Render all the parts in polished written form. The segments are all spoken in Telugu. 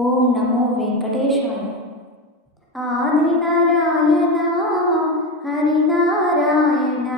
ఓం నమో వెంకటేశాయ. ఆదినారాయణ హరినారాయణ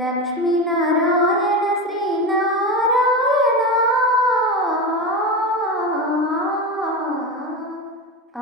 లక్ష్మీనారాయణ శ్రీనారాయణ.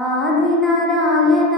ఆదినారాయణ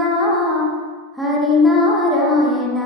హరినారాయణ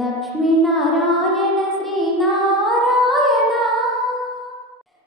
లక్ష్మీనారాయణ శ్రీనారాయణ.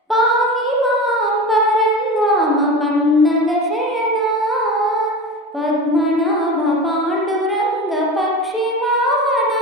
పాహి మాం పరంధామ పన్నగ శయన పద్మనాభ పాండురంగ పక్షి వాహన.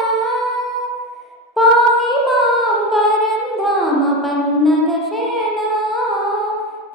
పాహి మాం పరంధామ పన్నగ శయన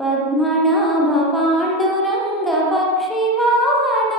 పద్మనాభ పాండురంగ పక్షి వాహన.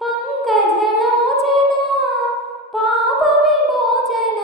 పంకజలోచన పాప విమోచన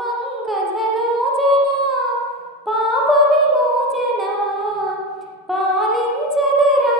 పంకజలోచన పాప విమోచన పాలించగరావా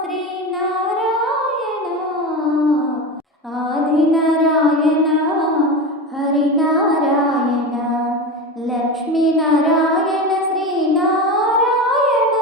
శ్రీనారాయణ. ఆదినారాయణ హరినారాయణ లక్ష్మీనారాయణ శ్రీనారాయణ.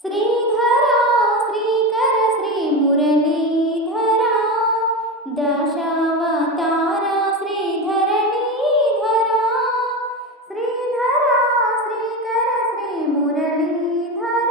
శ్రీధర శ్రీకర శ్రీ మురళీధర దశావతార శ్రీధరణీధర. శ్రీధర శ్రీకర శ్రీ మురళీధర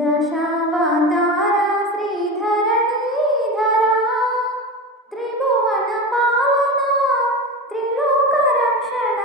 దశావతార శ్రీధరణీధర. త్రిభువన పాలన త్రిలోక రక్షణ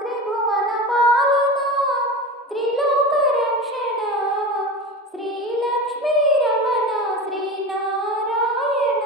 త్రిభువన పాలన త్రిలోక రక్షణ శ్రీలక్ష్మీ రమణ శ్రీనారాయణ.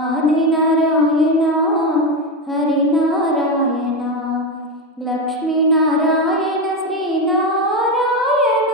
ఆదినారాయణ హరినారాయణ లక్ష్మీనారాయణ శ్రీనారాయణ.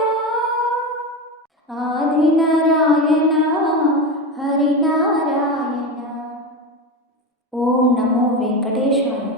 ఆదినారాయణ హరినారాయణ. ఓం నమో వెంకటేశాయ.